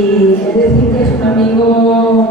Y es decir que es un amigo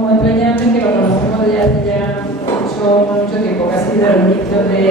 muy entrañable que lo conocemos desde hace ya mucho tiempo, casi desde el inicio de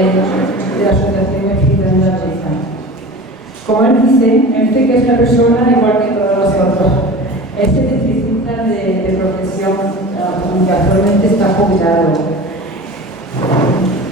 la Asociación Espírita de la Risa. Como él dice que es una persona igual que todos nosotros. Es electricista de profesión, aunque actualmente está jubilado.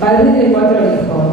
Padre de 4 hijos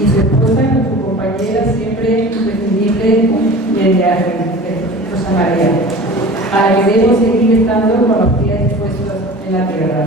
y su esposa con su compañera siempre imprescindible de viaje, Rosa María, a la que debo seguir estando con los pies puestos en la tierra.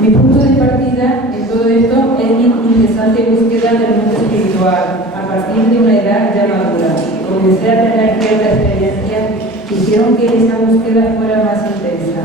Mi punto de partida en todo esto es mi incesante búsqueda del mundo espiritual, a partir de una edad ya madura. Comencé a tener ciertas experiencias que hicieron que esa búsqueda fuera más intensa,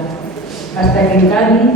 hasta que en Cádiz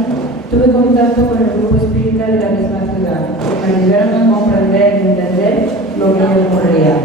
tuve contacto con el grupo espírita de la misma ciudad, que me ayudaron a comprender y entender lo que me ocurría.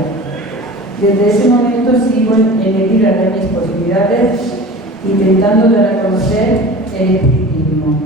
Desde ese momento sigo en el ir de mis posibilidades, intentando dar a conocer el espiritismo.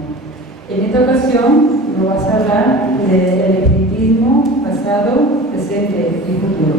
En esta ocasión nos vas a hablar del espiritismo pasado, presente y futuro.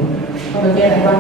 Cuando quieras, Juan.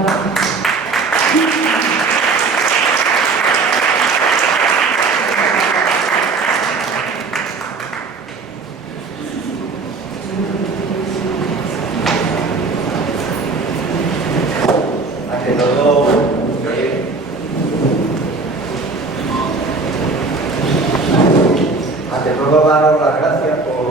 Ante todo, daros las gracias por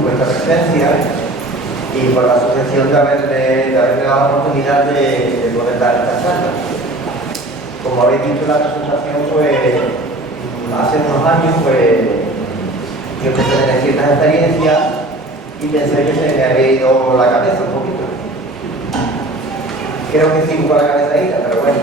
vuestra presencia y por la asociación de haberle dado la oportunidad de poder dar esta charla. Como habéis dicho, la asociación, pues, hace unos años, pues, yo empecé a tener ciertas experiencias y pensé que se me había ido la cabeza un poquito. Creo que sigo con la cabeza ida, pero bueno.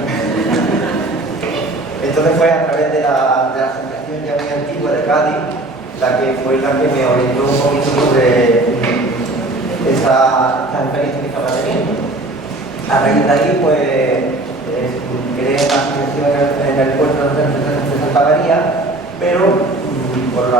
Entonces fue a través de la asociación ya muy antigua de Cádiz, la que me orientó un poquito sobre esa experiencia que estaba teniendo. A raíz de ahí, pues, creé la asociación en el puerto de Santa María, pero por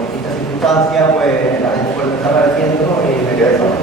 distintas circunstancias, pues la gente fue desapareciendo y me quedé solo.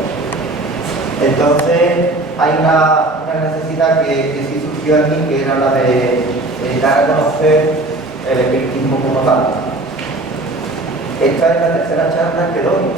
Entonces, hay una necesidad que sí surgió en mí, que era la de dar a conocer el espiritismo como tal. Esta es la tercera charla que doy.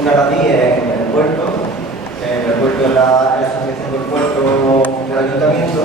Una la di en el puerto, en la asociación del puerto del ayuntamiento.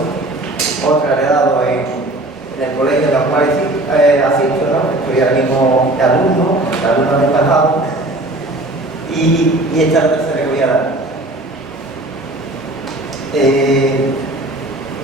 Otra la he dado en el colegio en la cual asisto, ¿no? Estoy ahora mismo de alumno aventajado. Y esta es la tercera que voy a dar.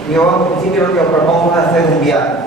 Yo al principio lo que os propongo es hacer un viaje.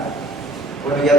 Bueno, ya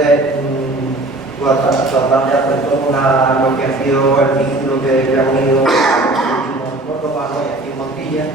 tratamos ya de todo lo que ha sido el vínculo que ha unido en Córdoba, ¿no? Y aquí en Montilla.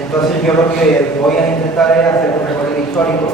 Entonces yo lo que voy a intentar es hacer un recorrido histórico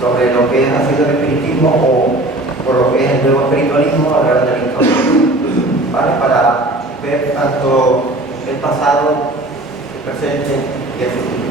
sobre lo que ha sido el espiritismo o por lo que es el nuevo espiritualismo a través de la historia, ¿vale? Para ver tanto el pasado, el presente y el futuro.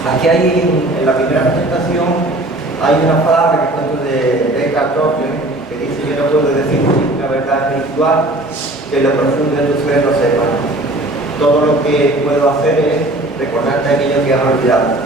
Aquí hay, en la primera presentación, hay una palabra que cuento de Eckhart Tolle, que dice: yo no puedo decir una verdad espiritual que lo profundo de tu ser lo sepa. Todo lo que puedo hacer es recordarte aquello que has olvidado.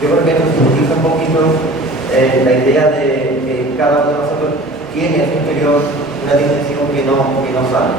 Yo creo que nos utiliza un poquito la idea de que cada uno de nosotros tiene en su interior una dimensión que no sabe.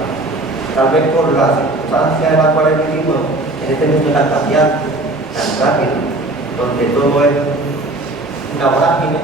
Tal vez por las circunstancias en las cuales vivimos en este mundo tan cambiante, tan rápido, donde todo es una vorágine,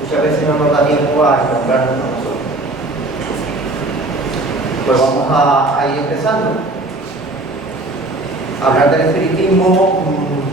muchas veces no nos da tiempo a encontrarnos con nosotros. Pues vamos a ir empezando. Hablar del espiritismo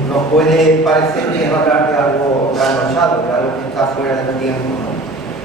nos puede parecer que es hablar de algo trasnochado, de algo que está fuera del tiempo, ¿no?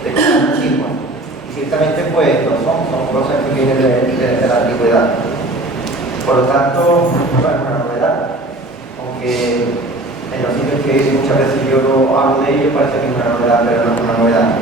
De cosas antiguas. Y ciertamente pues no son cosas que vienen de la antigüedad. Por lo tanto, no es una novedad. Aunque en los sitios que muchas veces yo hablo de ello parece que es una novedad, pero no es una novedad.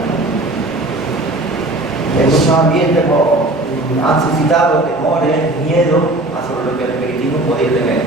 En muchos ambientes han suscitado temores, miedos sobre lo que el espiritismo podía tener,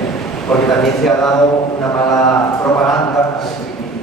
porque también se ha dado una mala propaganda al espiritismo.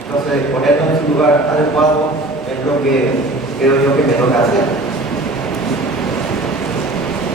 Entonces, ponerlo en su lugar adecuado es lo que creo yo que me toca hacer.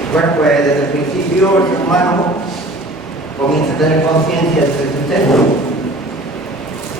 Bueno, pues desde el principio el ser humano comienza a tener conciencia de su existencia.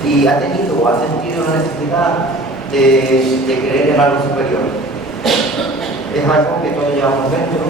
y ha tenido o ha sentido la necesidad de creer en algo superior. Es algo que todos llevamos dentro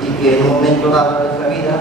y que en un momento dado de nuestra vida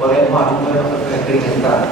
podemos algunos de nosotros experimentar.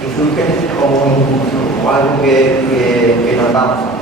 Y surge como un impulso, como algo que nos danza.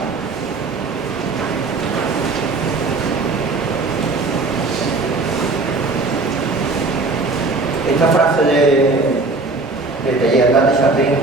Esta frase de Teilhard de Chardin,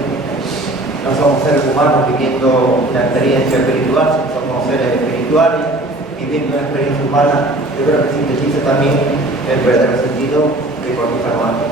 no somos seres humanos viviendo una experiencia espiritual, somos seres espirituales viviendo una experiencia humana. Yo creo que sintetiza también el verdadero sentido de cualquier ser humano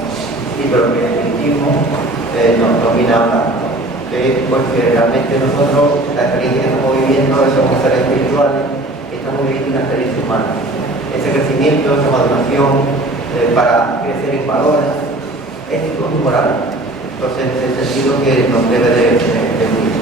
y de lo que el espiritismo nos viene a hablar, que pues que realmente nosotros la experiencia que estamos viviendo somos seres espirituales, que estamos viviendo una experiencia humana. Ese crecimiento, esa maduración para crecer en valores éticos y morales. Entonces, en ese sentido que nos debe de unir.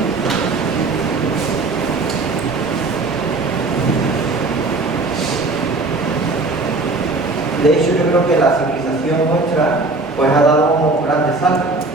De hecho, yo creo que la civilización nuestra pues ha dado unos grandes saltos.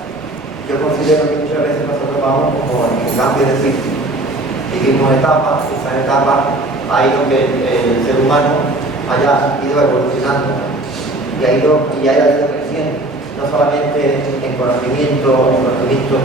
Yo considero que muchas veces nosotros vamos como en cambio de ciclo. Vivimos etapas, esas etapas ha ido que el ser humano haya ido evolucionando y haya ido creciendo, no solamente en conocimientos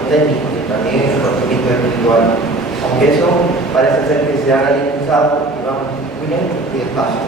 técnicos, sino también en conocimiento espiritual. Aunque eso parece ser que se ha realizado y vamos muy lento y despacio.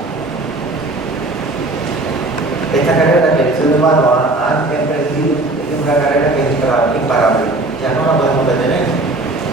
Esta carrera que el ser humano ha emprendido es una carrera que es imparable. Ya no la podemos detener.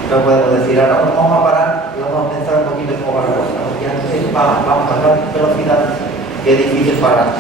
No podemos decir, ahora vamos a parar y vamos a pensar un poquito en cómo va la cosa. Ya vamos a dar velocidad, que es difícil parar.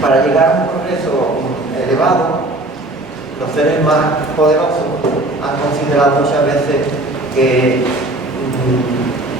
Para llegar a un progreso elevado, los seres más poderosos han considerado muchas veces que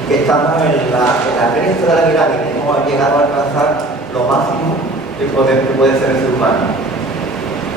estamos en la cresta de la pirámide, hemos llegado a alcanzar lo máximo que puede ser el ser humano.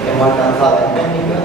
Hemos alcanzado en técnica,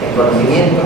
en conocimiento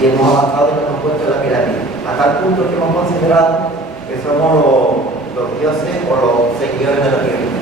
y hemos avanzado y nos hemos puesto en la pirámide. A tal punto que hemos considerado que somos los dioses o los señores de la tierra.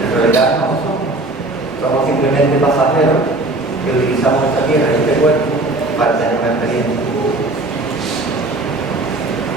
En realidad no somos simplemente pasajeros que utilizamos esta tierra y este cuerpo para tener una experiencia.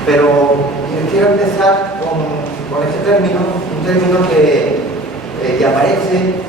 Pero quiero empezar con este término, un término que aparece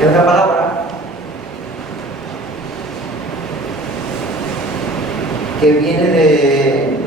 en una palabra que viene de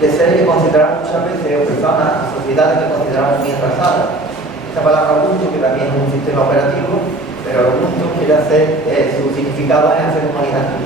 seres que consideramos muchas veces, o personas, sociedades que consideramos muy atrasadas. Esta palabra Ubuntu, que también es un sistema operativo, pero Ubuntu quiere hacer, su significado es hacer humanidad.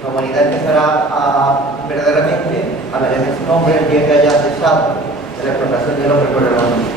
La humanidad empezará verdaderamente a merecer su nombre el día que haya cesado de la explotación del hombre por el hombre.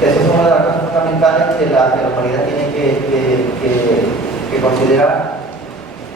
Eso es una de las cosas fundamentales que la humanidad tiene que considerar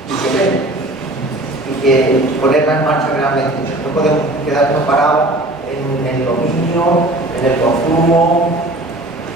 y que ver y que ponerla en marcha realmente. No podemos quedarnos parados en el dominio, en el consumo.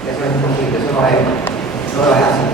Eso es imposible, eso no es así.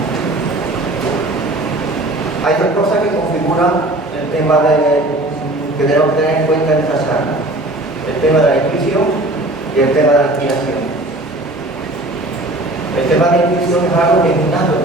Hay dos cosas que configuran el tema que tenemos que tener en cuenta en esta charla: el tema de la intuición y el tema de la inspiración. El tema de la intuición es algo que es innato,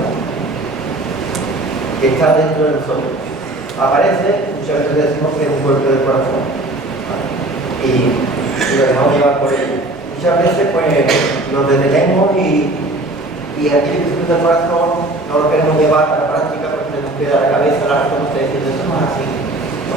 que está dentro de nosotros. Aparece, muchas veces decimos que es un golpe del corazón y lo dejamos llevar por él. Muchas veces pues nos detenemos y aquello que surge del corazón no lo queremos llevar a la práctica porque nos queda la cabeza, la razón, ustedes diciendo eso no es así. No,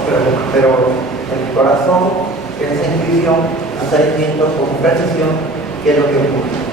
pero el corazón, esa intuición, está diciendo con precisión qué es lo que ocurre.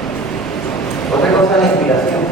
Otra cosa es la inspiración.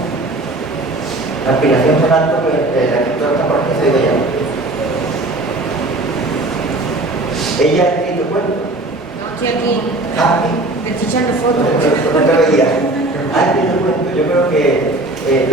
La inspiración es algo que la escritora está por aquí se digo ya. Ella ha escrito cuentos. No, estoy aquí. Ah, aquí. Te estoy echando fotos. No te veía. Ha escrito cuentos. Yo creo que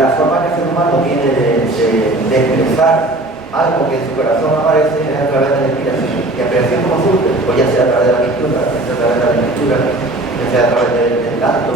la forma que el ser humano tiene de expresar algo que en su corazón aparece es a través de la inspiración. Y la inspiración como surge, pues ya sea a través de la pintura, ya sea a través de la lectura, ya sea a través del canto.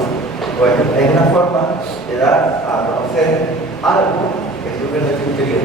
Pues es una forma de dar a conocer algo que surge en nuestro interior.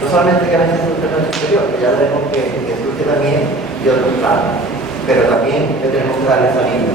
No solamente que a veces surge en nuestro interior, que ya veremos que surge también de otros planos, pero también que tenemos que darle salida.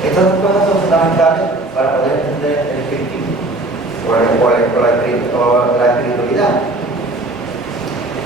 Estas dos cosas son fundamentales para poder entender el espiritismo o la espiritualidad.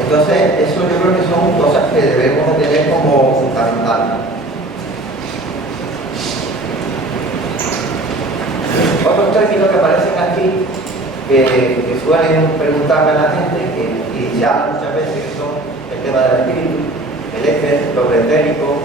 Entonces, eso yo creo que son cosas que debemos de tener como fundamentales. Otros términos que aparecen aquí, que suelen preguntarme a la gente, y se habla muchas veces, que son el tema del espíritu, el éter, lo pretérico,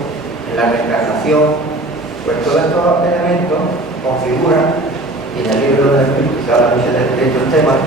la reencarnación, pues todos estos elementos configuran, y en el libro del espíritu se habla mucho de estos temas,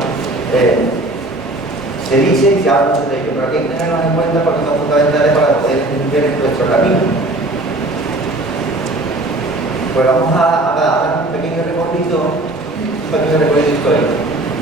se dice y se habla mucho de ellos, pero aquí hay que tenerlos en cuenta porque son fundamentales para poder entender nuestro camino. Pues vamos a dar un pequeño recorrido histórico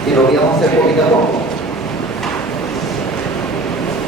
y lo vamos a hacer poquito a poco.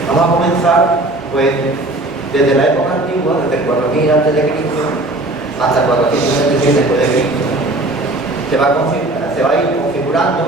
Vamos a comenzar pues desde la época antigua, desde el 4000 a.C. hasta 476 después de Cristo. Se va a ir configurando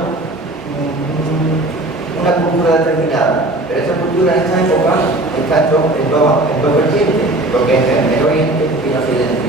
una cultura determinada, pero esa cultura en esta época está en dos vertientes, lo que es el Oriente y el Occidente.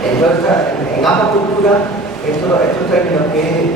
Entonces, en ambas culturas, estos términos que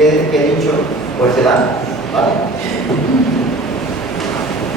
he dicho, pues se dan, ¿vale?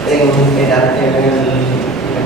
En el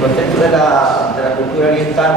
contexto de la cultura oriental,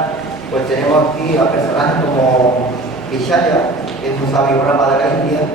pues tenemos aquí a personajes como Vishaya, que es un sabio brahma de la India,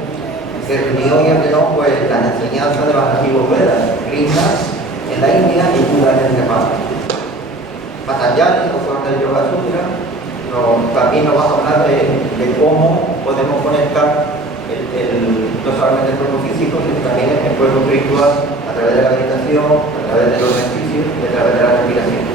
que reunió y ordenó pues, las enseñanzas de los antiguos Vedas, Krishna en la India y Buda en el Nepal. Patanjali, autor del Yoga Sutra, también nos va a hablar de cómo podemos conectar no solamente el cuerpo físico, sino también el cuerpo espiritual a través de la meditación, a través de los ejercicios y a través de la respiración.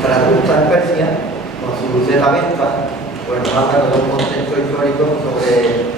Zaratustra en Persia, con su Zeta-Vesta, pues nos habla de un contexto histórico sobre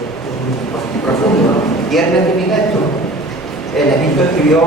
profundo, ¿no? Y Hermes Trismegisto en Egipto escribió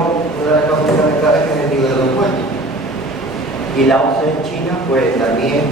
una de las cosas fundamentales que es el libro de los muertos. Y Lao Tse en China, pues también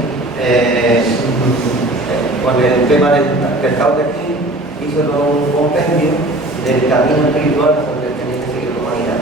con el tema del Tao Te Ching hizo todo un compendio del camino espiritual sobre el que tenía que seguir la humanidad.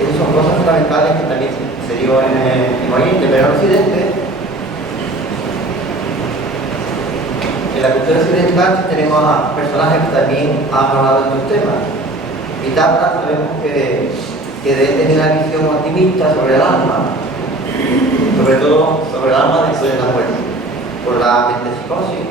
Esas son cosas fundamentales que también se dio en Oriente, pero en Occidente, en la cultura occidental tenemos a personajes que también han hablado de estos temas. Pitágoras sabemos que de él tenía una visión optimista sobre el alma, sobre todo sobre el alma después de la muerte, por la metempsicosis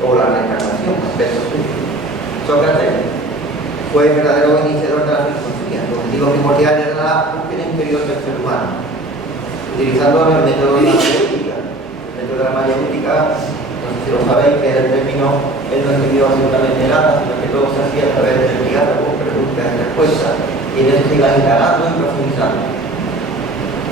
o la reencarnación, aspecto suyo. Sócrates fue el verdadero iniciador de la filosofía. El objetivo primordial era la búsqueda interior del ser humano, utilizando el método de la mayéutica. El método de la mayéutica, no sé si lo sabéis, que el término él no escribió absolutamente nada, sino que todo se hacía a través del diálogo, preguntas y respuestas, y en eso se iba indagando y profundizando.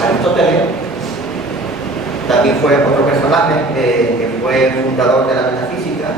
Aristóteles también fue otro personaje que fue fundador de la metafísica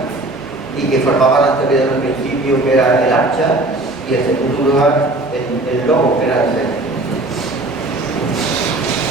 y que formaba la teoría del principio, que era el archa, y en segundo lugar el logo, que era el ser.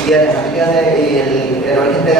Y el origen de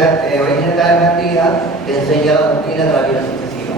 la Alejandría te enseña la doctrina de la vida sucesiva,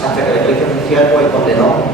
hasta que la Iglesia oficial pues, condenó,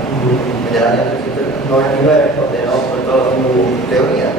en el año 399, condenó por toda su teoría.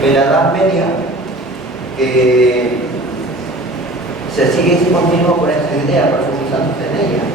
En la Edad Media, que se sigue y continúa con esta idea, profundizándose en ella.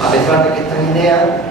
A pesar de que estas ideas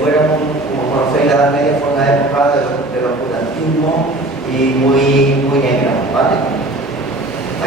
fueron, como conocéis, la Edad Media fue una época del oscurantismo y muy negra, ¿vale?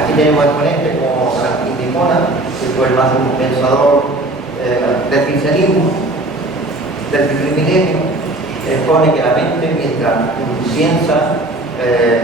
Aquí tenemos exponentes como Francisco de Hipona, que fue el máximo pensador del cristianismo, del primer milenio. Expone que la mente, mientras piensa,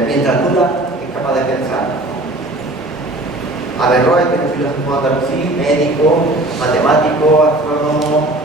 mientras duda, es capaz de pensar. Averroes, que es un filósofo andalusí, médico, matemático, astrónomo,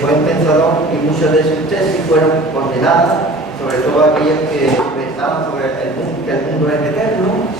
fue un pensador y muchas de sus tesis fueron condenadas, sobre todo aquellas que pensaban sobre el mundo, que el mundo es eterno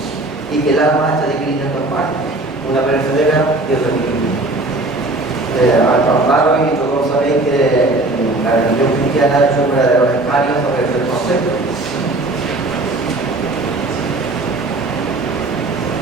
y que el alma está dividida en dos partes, una perecedera y otra divina. Claro, y todos sabéis que la religión cristiana ha hecho un verdadero escario sobre ese concepto.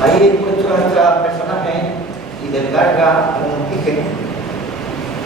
Ahí he puesto a nuestros personajes y descarga un Higgins,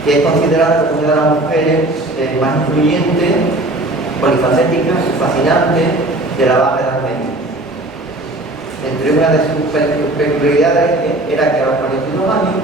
que es considerada como una de las mujeres más influyentes, polifacéticas y fascinantes de la Baja Edad Media. Entre una de sus peculiaridades era que a los 42 años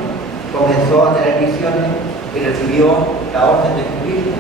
comenzó a tener visiones y recibió la orden de escribirla,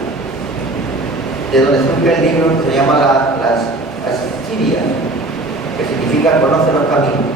de donde surge el libro que se llama las Sirias, que significa conoce los caminos.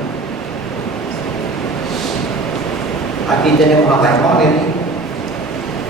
Aquí tenemos a Maimónides,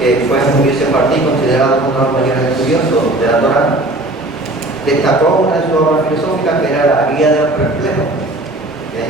que fue un judío sefardí considerado uno de los mayores estudiosos de la Torá. Destacó una de sus obras filosóficas que era la Guía de los Perplejos. Es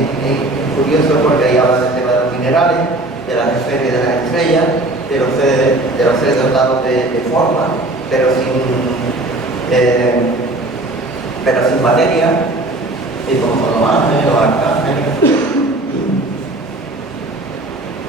curioso porque ahí habla del tema de los minerales, de las esferas y de las estrellas, de los seres dotados de forma, pero sin materia, y como son los ángeles, los arcángeles.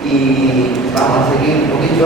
Y vamos a seguir un poquito,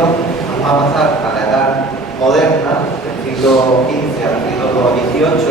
vamos a pasar a la edad moderna, del siglo XV al siglo XVIII,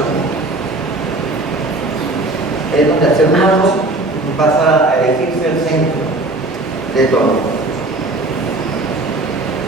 es donde el ser humano pasa a elegirse el centro de todo.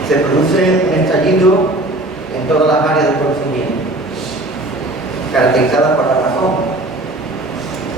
Se produce un estallido en todas las áreas del conocimiento, caracterizadas por la razón.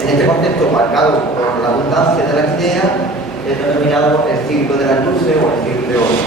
En este contexto marcado por la abundancia de las ideas, es denominado el siglo de las luces o el siglo de oro.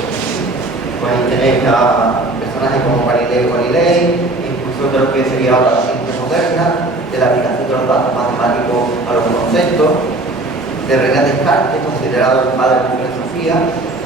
Pues ahí tenéis a personajes como Galileo Galilei, impulsor de lo que sería ahora la ciencia moderna, de la aplicación de los datos matemáticos a los conceptos, de René Descartes, considerado el padre de la filosofía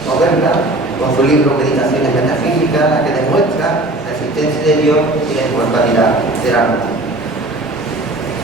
moderna, con su libro Meditaciones Metafísicas, la que demuestra la existencia de Dios y la inmortalidad del alma.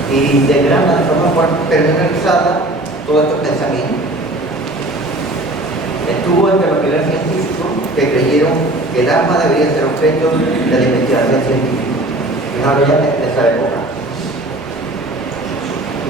Y desgrana de forma personalizada todos estos pensamientos. Estuvo entre los primeros científicos que creyeron que el alma debería ser objeto de la investigación científica. Fijaros ya de esa época.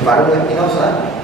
Baruch Spinoza,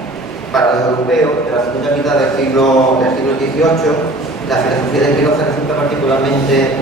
para los europeos de la segunda mitad del siglo XVIII, la filosofía de Spinoza resulta particularmente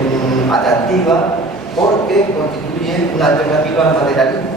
atractiva porque constituye una alternativa al materialismo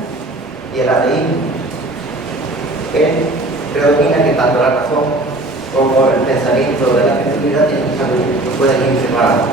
y el ateísmo. Él predomina que tanto la razón como el pensamiento de la creatividad no pueden ir separados.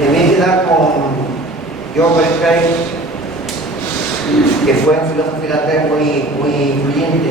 Me voy a quedar con John Berkeley, que fue un filósofo finlandés muy influyente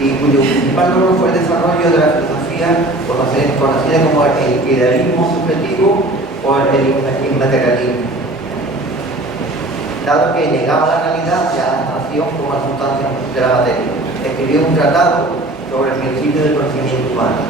y cuyo principal logro fue el desarrollo de la filosofía conocida como el idealismo subjetivo o el inmaterialismo, dado que negaba la realidad y a la abstracción como la sustancia de la materia. Escribió un tratado sobre el principio del conocimiento humano.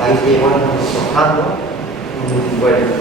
Ahí se llevó forjando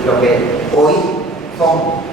lo que hoy somos.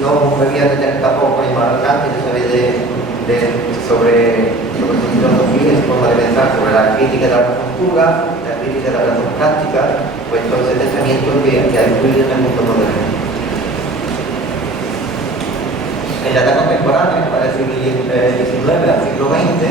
No me voy a detener tampoco en Marcante, que sabe sobre su filosofía y su forma de pensar, sobre la crítica de la razón pura, la crítica de la razón práctica, pues todo ese pensamiento que ha influido en el mundo moderno. En la edad contemporánea, para el siglo XIX al siglo XX,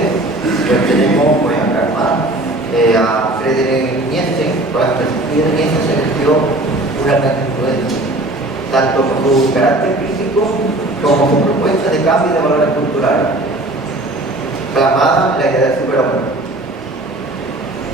pues tenemos a Karl Marx, a Friedrich Nietzsche. Con la filosofía de Nietzsche se ejerció una gran influencia, tanto por su carácter crítico como su propuesta de cambio de valores culturales, plasmada en la idea del superhombre.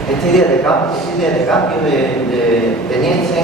Esta idea de cambio de Nietzsche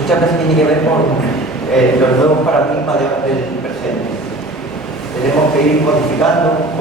muchas veces tiene que ver con los nuevos paradigmas del presente. Tenemos que ir modificando un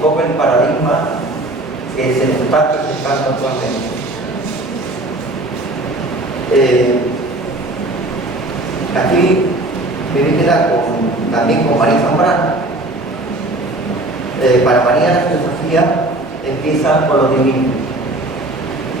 poco el paradigma que se nos está presentando actualmente. Aquí me voy a quedar también con María Zambrano. Para María la filosofía empieza por lo divino,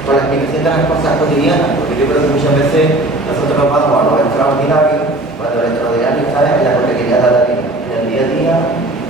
por la explicación de las cosas cotidianas, porque yo creo que muchas veces nosotros nos vamos a lo extraordinario, cuando lo extraordinario está en la cotidianidad de la vida, en el día a día,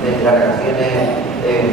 en las relaciones en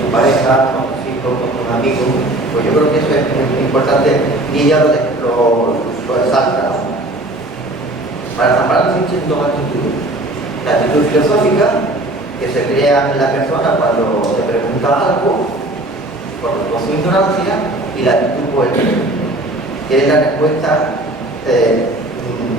tu pareja, con tus hijos, con tus amigos. Pues yo creo que eso es importante y ella lo exalta, ¿no? Para Zambrano existen dos actitudes: la actitud filosófica, que se crea en la persona cuando se pregunta algo por su ignorancia, y la actitud poética, que es la respuesta,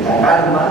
la calma,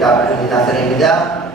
la serenidad,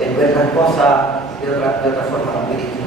el ver las cosas de otra forma muy distinta.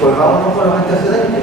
Pues vámonos con los antecedentes.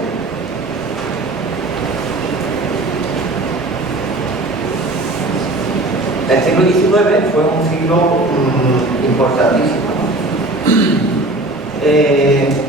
El siglo XIX fue un siglo importantísimo, ¿no?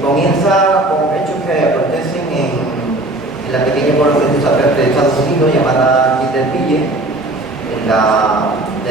Comienza con hechos que acontecen en la pequeña población de Estados Unidos llamada Kinder del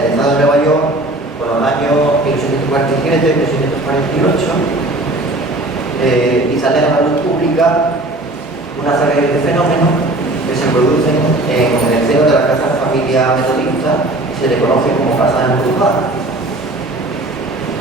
estado de Nueva York, por los años 1847 1848, y sale a la luz pública una serie de fenómenos que se producen en el seno de la casa de familia metodista y se le conoce como casa embrujada.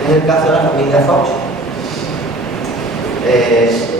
Es el caso de la familia Fox,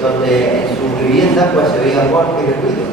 donde en su vivienda pues, se veían golpes y ruidos.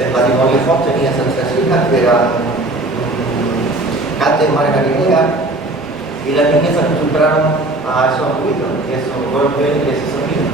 El matrimonio Fox tenía esas tres hijas que eran Kate, María Galilea, y las niñas se acostumbraron a esos ruidos, y esos golpes y esos sonidos.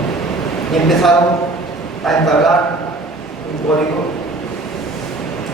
Y empezaron a entablar un código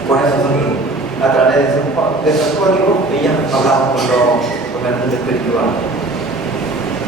con esos sonidos. A través de esos códigos, ellas hablaban con el mundo espiritual.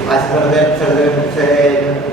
A eso se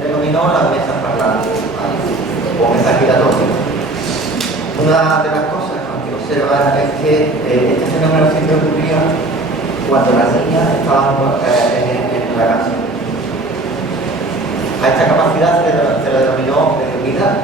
denominó las mesas parlantes, o mesas giratorias. Una de las cosas que observan es que este fenómeno siempre ocurría cuando las niñas estaban en la casa. A esta capacidad se le denominó mediunidad.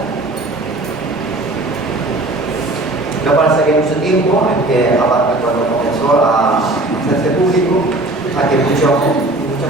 No pasaría mucho tiempo en que, cuando comenzó a hacerse público, a que muchas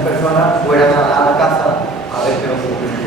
personas fueran a la casa a ver qué es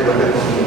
lo que ocurría.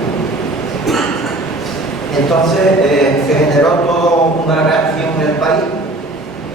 Entonces se generó toda una reacción en el país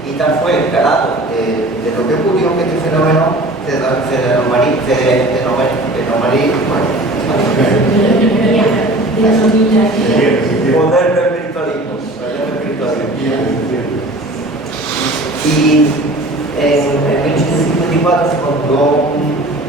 y tal fue el calado de lo que ocurrió que este fenómeno se moderno espiritualismo. Y en 1854 se formuló,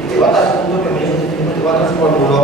llegó a tal punto que en 1854 se formuló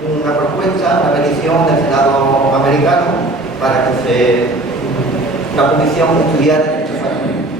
una propuesta, una petición del Senado americano para que una comisión estudiara estos fenómenos.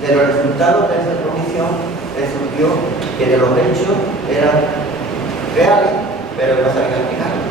De los resultados de esa comisión surgió que de los hechos eran reales, pero que no sabían explicarlos.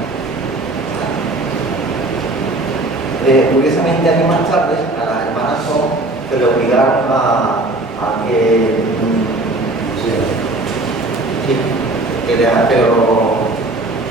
Curiosamente, años más tarde, a las hermanas Son se le obligaron a que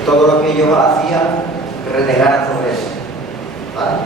todo lo que ellos hacían renegaran sobre eso. ¿Vale?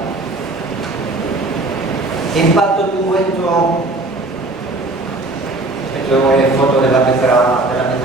¿Qué impacto tuvo esto? Esto es foto de la mesa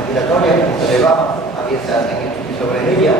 giratoria, como se elevaba, había se hacen estudios sobre ella.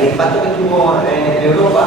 El impacto que tuvo en Europa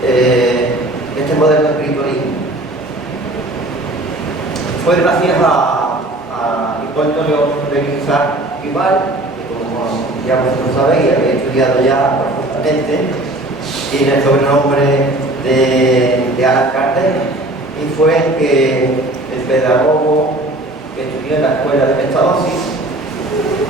este moderno espiritualismo fue gracias a Hipólito de Isaac Ibal, que como ya vosotros sabéis, había estudiado ya profundamente, tiene el sobrenombre de Alan Kardec, y fue el pedagogo que estudió en la escuela de Pestalozzi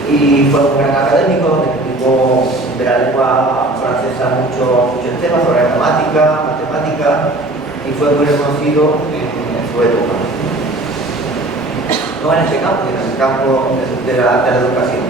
y fue un gran académico donde explicó de la lengua francesa muchos temas sobre gramática, matemática, y fue muy reconocido en su época. No en ese campo, sino en el campo de la educación.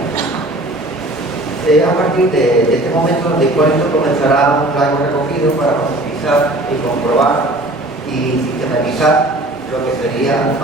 A partir de este momento, donde Hipólito comenzará un largo recorrido para profundizar y comprobar y sistematizar lo que sería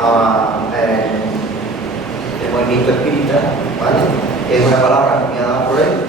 el movimiento espírita, ¿vale? Que es una palabra acuñada por él,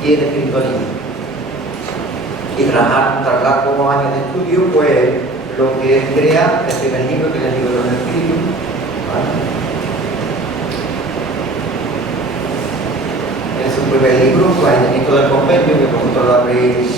y el espiritualismo. Y tras largos años de estudio, pues lo que él crea es el primer libro, que es el libro de los espíritus, ¿vale? Es su primer libro, pues el ministro del convenio, que vosotros lo habréis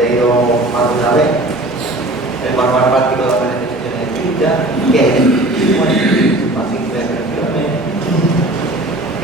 leído más de una vez, el manual práctico de las manifestaciones espíritas, que es el espiritismo, más simple expresiones,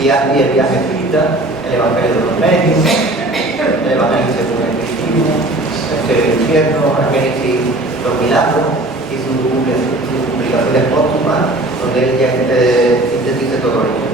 y el viaje espírita, el evangelio de los medios, el evangelio según el espiritismo, el cielo y el infierno, el Génesis, los milagros y sus publicaciones póstumas, donde él ya sintetiza todo ello.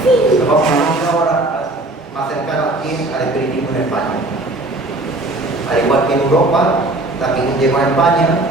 Nos vamos a ahora más cercano aquí al espiritismo en España. Al igual que en Europa, también llegó a España,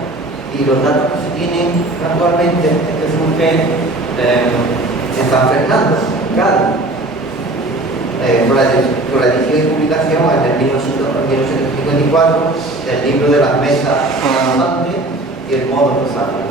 y los datos que se tienen actualmente es que surge en San Fernando, Cádiz. Por con la edición y publicación en el 1954 del libro de las mesas antes y el modo rosario.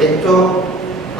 Esto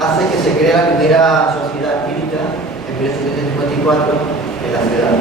hace que se cree la primera sociedad espírita en 1754 en la ciudad.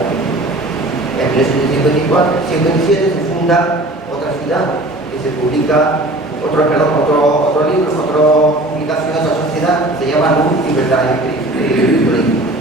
En 1757 se funda otra ciudad y se publica otro libro, otra publicación de otra sociedad que se llama Luz y Verdad y Espiritualismo.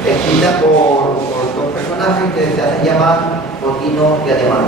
Escrita por dos personajes que se hacen llamar Botino y Ademán.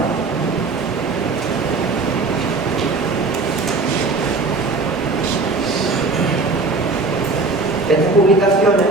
Estas publicaciones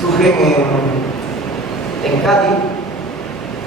surgen en Cádiz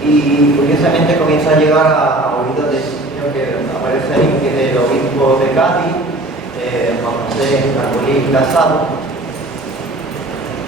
y curiosamente comienza a llegar a oídos de sitios que aparecen que el obispo de Cádiz, Juan José Arbolí Casado.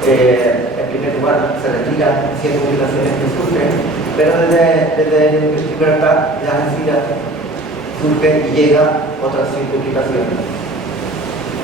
En primer lugar se retiran 100 publicaciones que surgen, pero desde Libertad de Algeciras surge y llega otras 100 publicaciones.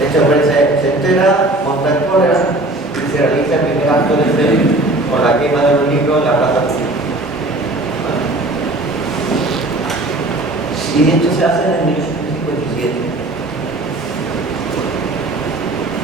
Este hombre se entera, monta en cólera y se realiza el primer acto de fe con la quema de los libros en la plaza pública. Y esto se hace en 1857.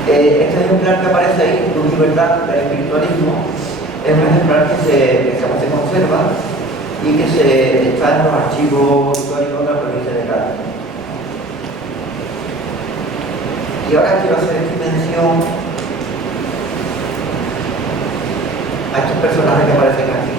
Este ejemplar que aparece ahí, Luz y Verdad del Espiritualismo, es un ejemplar que se conserva y que está en los archivos históricos de la provincia de Cádiz. Y ahora quiero hacer mención a estos personajes que aparecen aquí.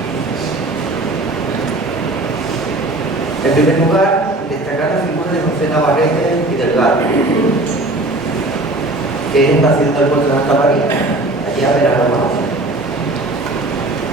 En primer lugar, destacar la figura de José Navarrete y Delgado, que es nacido en el puerto de Santa María, allí apenas lo conoce.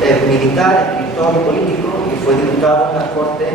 Es militar, escritor y político y fue diputado en las Cortes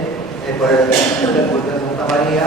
por el del puerto de Santa María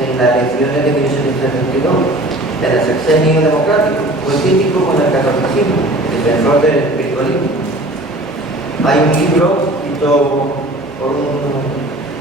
en las elecciones de 1872. En el sexenio democrático, fue crítico con el catolicismo, defensor del espiritualismo. Hay un libro escrito por un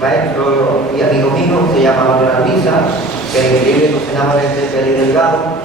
maestro y amigo mío que se llama Manuel Misa, que escribe José Navarrete y Delgado.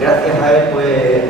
Gracias a él pues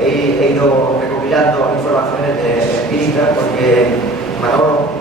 he ido recopilando informaciones de espíritas porque Manolo,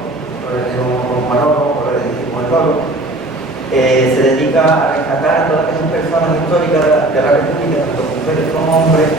se dedica a rescatar a todas esas personas históricas de la República, tanto mujeres como hombres,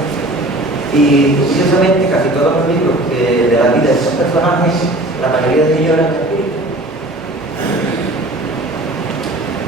y curiosamente casi todos los libros de la vida de esos personajes, la mayoría de ellos eran espíritus.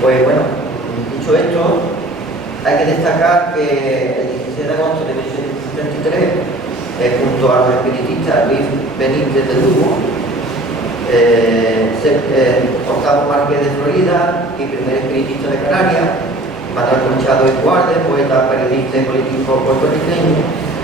Pues bueno, dicho esto, hay que destacar que el 16 de agosto de 1873, junto a los espiritistas Luis Benítez de Lugo, octavo marqués de Florida y primer espiritista de Canarias, Manuel Conchado y Guarde, poeta, periodista y político puertorriqueño,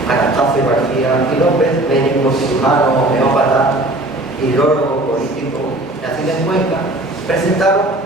Anastasio García y López, médico, cirujano, homeópata, hidrólogo, político, nacido en Cuenca, presentaron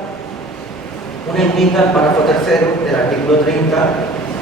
una enmienda al párrafo tercero del artículo 30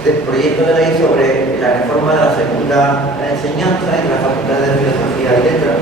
del proyecto de ley sobre la reforma de la segunda enseñanza en la Facultad de Filosofía y Letras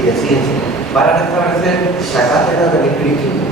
y de Ciencias, para restablecer la cátedra del espiritismo.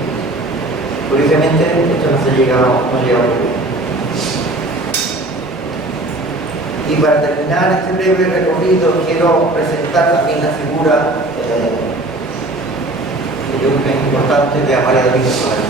Curiosamente, esto no llega a ocurrir. Y para terminar este breve recorrido, quiero presentar también la figura que yo creo que es importante de Amalia Domingo Soler.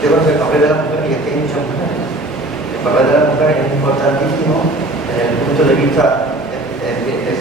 Yo creo que el papel de la mujer, y aquí hay muchas mujeres, el papel de la mujer es importantísimo desde el punto de vista espiritual.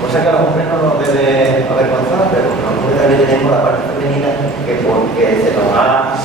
Cosa que a la mujer no nos debe avergonzar, pero a la mujer también tenemos la parte femenina que porque se nos ha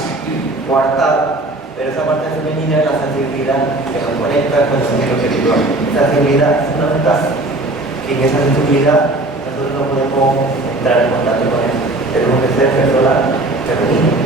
coartado, pero esa parte femenina es la sensibilidad que nos conecta con el sentido espiritual. Esa sensibilidad es fundamental, y en esa sensibilidad nosotros no podemos entrar en contacto con eso. Tenemos que ser personas femeninas.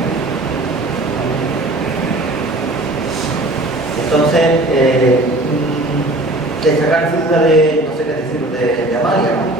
Entonces, destacar la figura de, no sé qué decir, de Amalia, ¿no?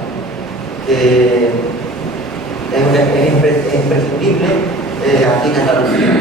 Que es imprescindible aquí en Andalucía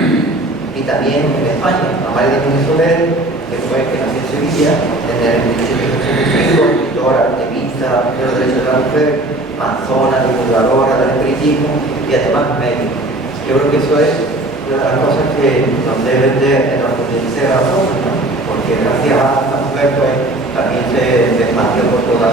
y también en España. Amalia Domingo Soler, que nació en Sevilla en el 1885, escritora, activista de los derechos de la mujer, manzona, divulgadora del espiritismo y además médico. Yo creo que eso es una de las cosas que nos deben de enorgullecer. ser razón, ¿no? Porque gracias a esta mujer pues también se expandió por toda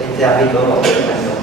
este ámbito español.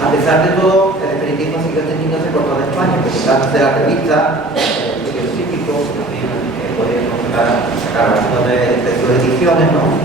A pesar de todo, el espiritismo sigue teniéndose por toda España, porque están de la revista, el estudio psíquico, también podemos sacar algunas de sus ediciones, ¿no?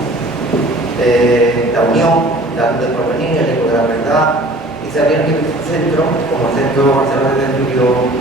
La Unión, la Luz del Porvenir, el Eco de la Verdad, y se abrieron diversos centros, como el Centro Barcelona de Estudio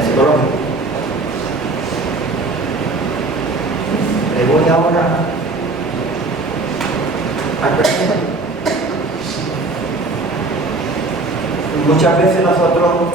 Psicológico. Le voy ahora al presente. Muchas veces nosotros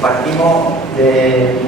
partimos de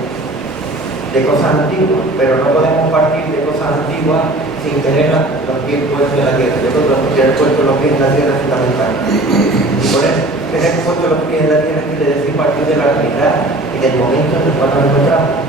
cosas antiguas, pero no podemos partir de cosas antiguas sin tener los pies puestos en la tierra. Yo creo que tener puestos los pies en la tierra es fundamental. Y por eso, tener puestos los pies en la tierra quiere decir partir de la realidad y del momento en el cual nos encontramos.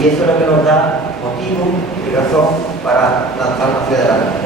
Y eso es lo que nos da motivo y razón para lanzarnos hacia adelante.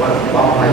Bueno, vamos ahí.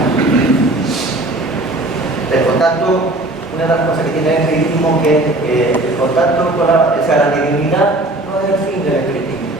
El contacto, una de las cosas que tiene el espiritismo es que el contacto con la divinidad no es el fin del espiritismo.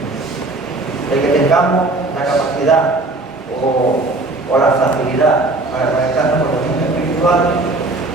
El que tengamos la capacidad o la facilidad para conectarnos con el mundo espiritual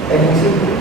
es muy simple,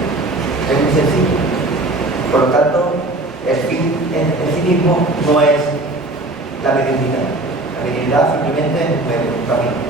es muy sencillo. Por lo tanto, el fin en sí mismo no es la mediunidad. La mediunidad simplemente es un camino.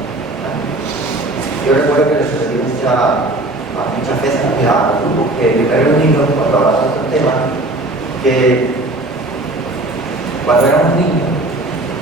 Yo recuerdo que le sucedió muchas veces a grupos que me he reunido cuando hablaba de estos temas, que cuando éramos niños,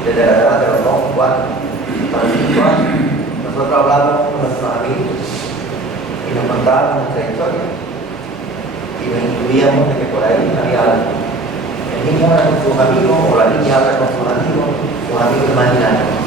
desde la edad de los 2, 4, hasta los 5 años, nosotros hablábamos con nuestros amigos y nos contábamos nuestra historia y nos intuíamos de que por ahí había algo. El niño habla con sus amigos o la niña habla con sus amigos imaginarios.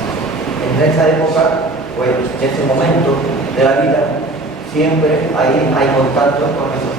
En esa época, pues en ese momento de la vida, siempre hay contacto con esos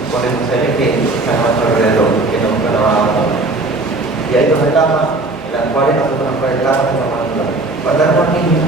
seres que están a nuestro alrededor, que nos abandonan. Y hay dos etapas en las cuales nosotros nos conectamos de forma natural. Cuando éramos niños,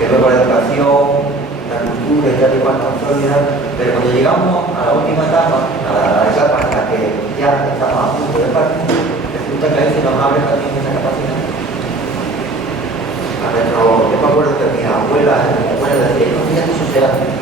que luego la educación, la cultura y tal y cual nos olvidan, pero cuando llegamos a la última etapa, a la etapa en la que ya estamos a punto de partir, resulta que a veces nos abre también esa capacidad. Yo me acuerdo que mi abuela decía, no tienes que suceder.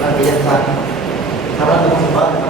Que ella está hablando con su madre,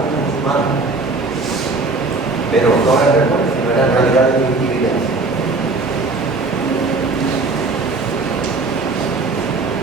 pero no era el recuerdo, sino era en realidad de mi vivencia.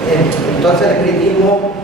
Entonces el espiritismo,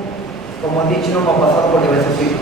como he dicho, hemos pasado por diversos ciclos.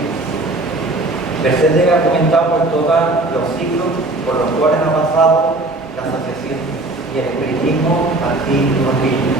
Mercedes ha comentado por todos los ciclos por los cuales ha pasado la asociación y el espiritismo así nos vive.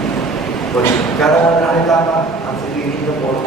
Pues cada una de las etapas han sido viviendo por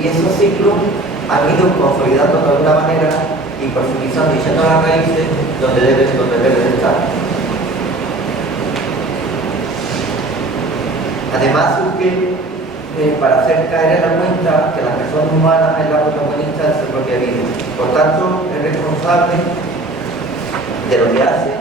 y esos ciclos han ido consolidando de alguna manera y profundizando y echando las raíces donde deben estar. Además, surge para hacer caer en la cuenta que la persona humana es la protagonista de su propia vida. Por tanto, es responsable de lo que hace,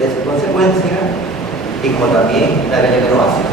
de sus consecuencias y como también de aquello que no hace.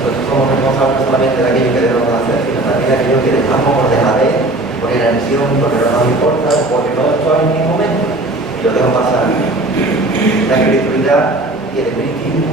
Nosotros somos responsables solamente de aquello que debemos hacer, sino también de aquello que dejamos por dejadez, por inacción, porque no nos importa, o porque no estoy en mi momento y lo dejo pasar. La espiritualidad y el espiritismo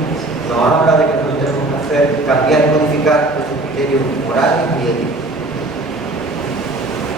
nos habla de que nosotros tenemos que hacer, cambiar y modificar nuestros criterios morales y éticos.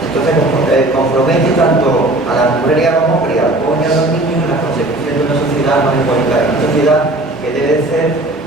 Entonces compromete tanto a las mujeres y a los hombres, a los jóvenes y a los niños en la consecución de una sociedad más igualitaria, una sociedad que debe ser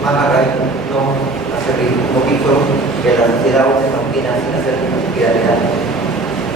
más a raíz, no hacer un poquito que la sociedad hoy se mantiene sin hacer una sociedad real.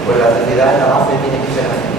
Pues la sociedad en la base tiene que ser así.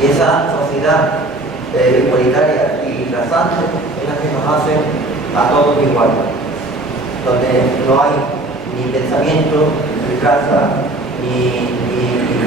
Y esa sociedad igualitaria y rasante es la que nos hace a todos iguales, donde no hay ni pensamiento, ni raza, ni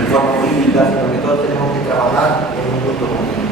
forma política, sino que todos tenemos que trabajar en un punto común.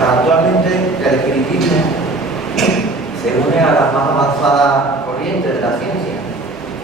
Actualmente el espiritismo se une a las más avanzadas corrientes de la ciencia,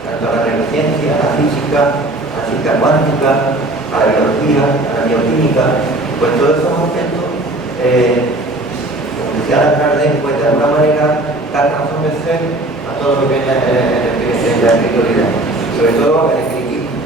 tanto a la neurociencia, a la física, a la física cuántica, a la biología, a la bioquímica, pues todos esos aspectos, como decía Kardec, pues de alguna manera dan razón de ser a todo lo que es la espiritualidad, sobre todo todo el espiritismo.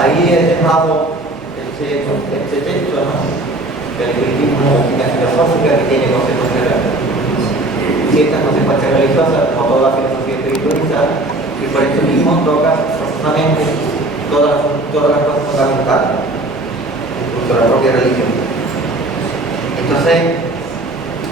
Ahí he dejado este texto, ¿no? El espiritismo es una doctrina filosófica que tiene ciertas consecuencias religiosas, como toda filosofía espiritualista, y por eso mismo toca profundamente todas las cosas fundamentales, incluso la propia religión. Entonces,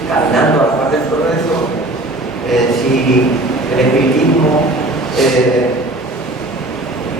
caminando a la parte del progreso, si el espiritismo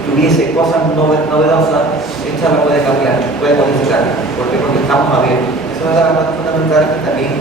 tuviese cosas novedosas, esta la puede cambiar, puede modificar. ¿Por qué? Porque estamos abiertos. Eso es la parte fundamental que también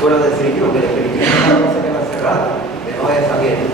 suelo decir yo, que el espiritismo es una cosa que no es cerrada, que no es abierto,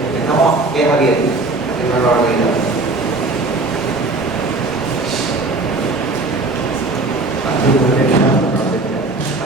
que es abierto a una nueva realidad.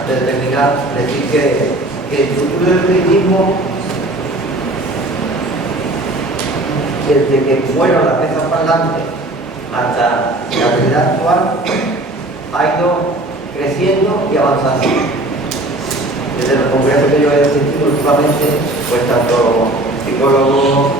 Antes de terminar, decir que el futuro del espiritismo, desde que fueron las mesas parlantes hasta la realidad actual, ha ido creciendo y avanzando. Desde los congresos que yo he asistido últimamente, pues tanto psicólogos,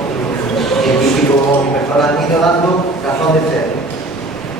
científicos y personas han ido dando razón de ser.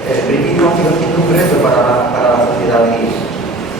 El espiritismo sigue siendo un reto para la sociedad hoy día.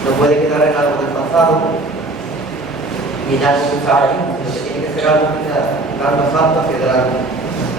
No puede quedar en algo del pasado ni en algo que está ahí, sino que tiene que ser algo que está dando saltos hacia adelante.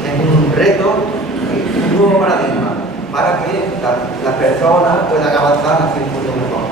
Es un reto, un nuevo paradigma para que las personas puedan avanzar hacia un mundo mejor.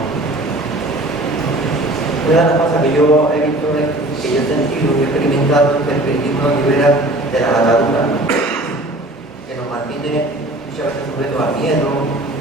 Una de las cosas que yo he visto, que yo he sentido y he experimentado, es que el espiritismo nos libera de las ataduras, ¿no? Que nos mantiene muchas veces sujetos al miedo,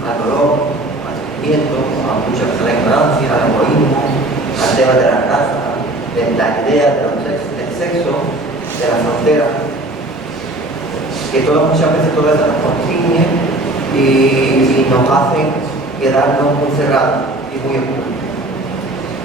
al dolor, al sufrimiento, a muchas veces a la ignorancia, al egoísmo, al tema de la raza, de la idea del sexo, de la frontera, que muchas veces todo eso nos constriñe y nos hacen quedarnos muy cerrados y muy oscuros.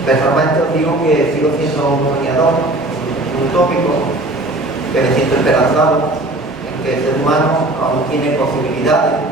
Personalmente os digo que sigo siendo un soñador, un utópico, que me siento esperanzado en que el ser humano aún tiene posibilidades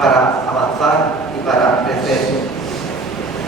para avanzar y para crecer.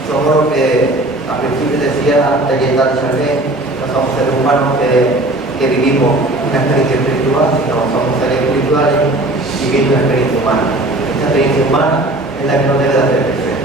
Somos lo que al principio decía Tayeta de Charbel, no somos seres humanos que vivimos una experiencia espiritual, sino somos seres espirituales viviendo una experiencia humana. Esta experiencia humana es la que nos debe de hacer crecer.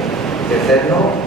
Crecernos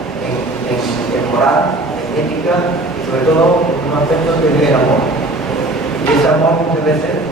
en moral, en ética y sobre todo en un aspecto que es el amor. Y ese amor muchas veces,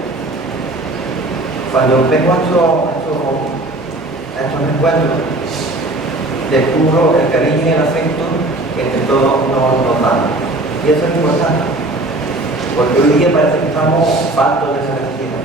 cuando vengo a estos encuentros, descubro el cariño y el afecto que entre todos nos dan. Y eso es importante, porque hoy día parece que estamos faltos de esa necesidad.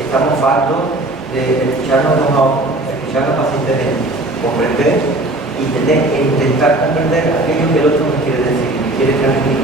Estamos faltos de escucharnos unos a otros, escucharnos pacientemente, comprender y intentar comprender aquello que el otro nos quiere decir, quiere transmitir.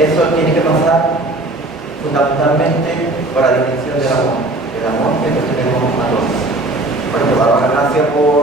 Eso tiene que pasar fundamentalmente por la dimensión del amor que nos tenemos a todos. Bueno, pues dar las gracias por